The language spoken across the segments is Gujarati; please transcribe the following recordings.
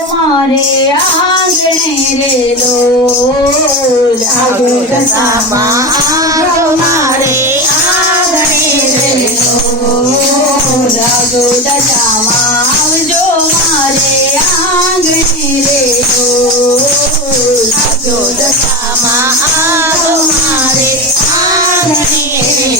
मारे आंगणे रे लोल आजो दशामा आवजो मारे आंगणे रे लोल आजो दशामा आवजो मारे आंगणे रे लोल आजो दशामा आवजो मारे आंगणे रे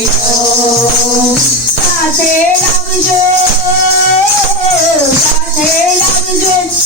लोल સાથે લાવજો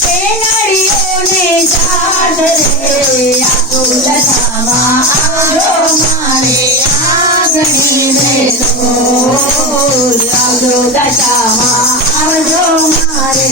તેનાડીઓને સાથ રે આજો દશામાં આવજો મારે આંગણે રે લોલ આજો દશામાં આવજો મારે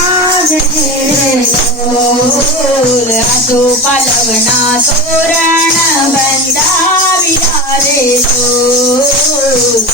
આંગણે રે લોલ આજો પાલવના તોરણ બંધાવ્યા રે લોલ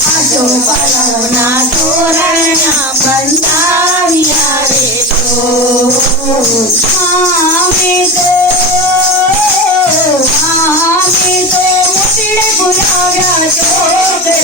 આજો પાલવના તોરણ બંધાવ્યા રે લોલ અમે તો મોતીડે બોલાવ્યા ચોક રે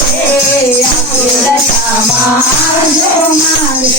આજો દશામાં આવજો મારે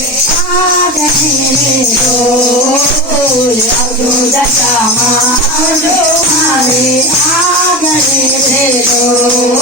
આંગણે રે લોલ આજો દશામાં આવજો મારે આંગણે રે લોલ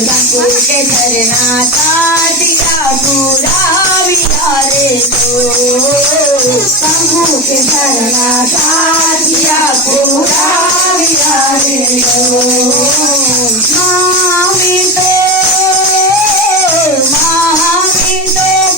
કંકુ કેસરના તાટિયા પુરાવ્યા રે લોલ કંકુ કેસરના તાટિયા પુરાવ્યા રે લોલ મામી તો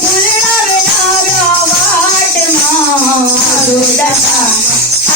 ફૂલડા બનાવ્યા વાટમાં આજો દશામાં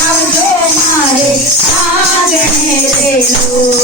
આવજો મારે આંગણે રે લોલ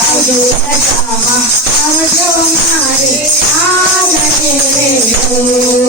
આજો દશામાં આવજો મારે આંગણે રે લોલ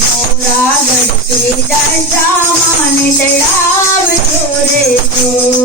મોરા ગઢથી દશામાં નીતળાવજો રે લોલ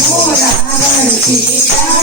મોરા ગઢથી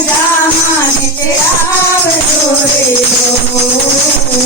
દશામાં નીતળાવજો રે લોલ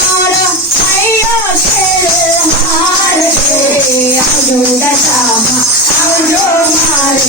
મારા હૈયા ખેલ હાર રે આજો દશામાં આવજો મારે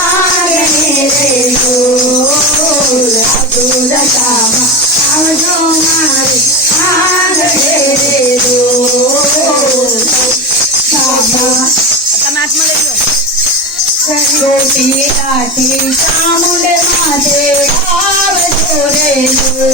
આંગણે રે લોલ આજો દશામાં આવજો મારે આંગણે રે લોલ રોટી લાઠી ચામુંડ માથે આવજો રે લોલ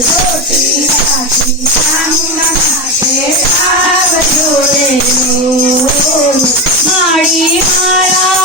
રોટી લાઠી ચામુંડ માથે આવજો રે લોલ માળી મારા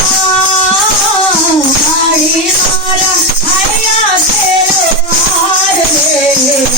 હૈયા ખેલો હાર રે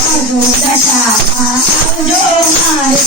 આજો દશામાં આવજો મારે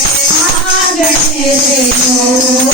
આંગણે રે લોલ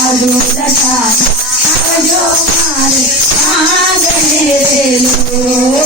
આજો દશામાં આવજો મારે આંગણે રે લોલ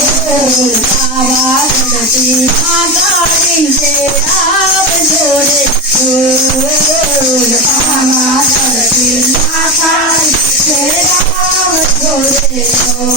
પાવાગઢથી માતાજી તેડાવજો રે લોલ પાવાગઢથી માતાજી તેડાવજો રે લોલ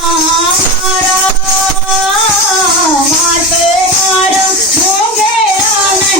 મારા મોંઘેરા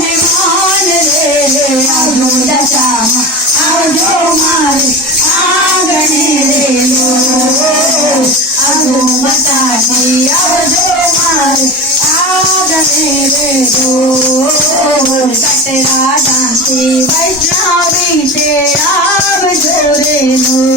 મહેમાન રે આજો દશામાં આવજો મારે આંગણે રે લોલ આજો માતાજી આવજો મારે આંગણે રે લોલ કટરા દાંતી વૈષ્ણવી તેડાવજો રે લોલ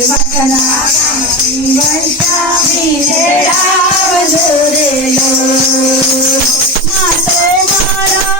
કટરા દાંતી વૈષ્ણવી તેડાવજો રે લોલ માતો મારા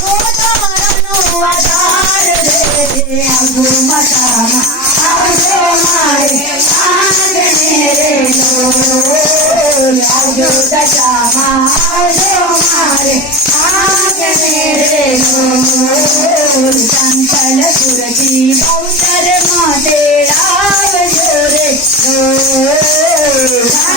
પોતાનો આધાર રે આજો દશામાં આવજો મારે આંગણે રે લોલ આજો દશામાં આવજો મારે આંગણે રે લોલ સંકલપુરથી બહુચરમાં તેડા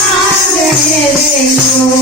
આંગણે રે લોલ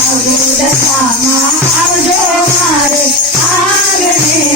આવજો દશામાં આવજો મારે આંગણે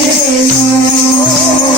રે લોલ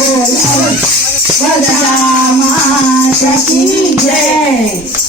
બધા માતા કી જય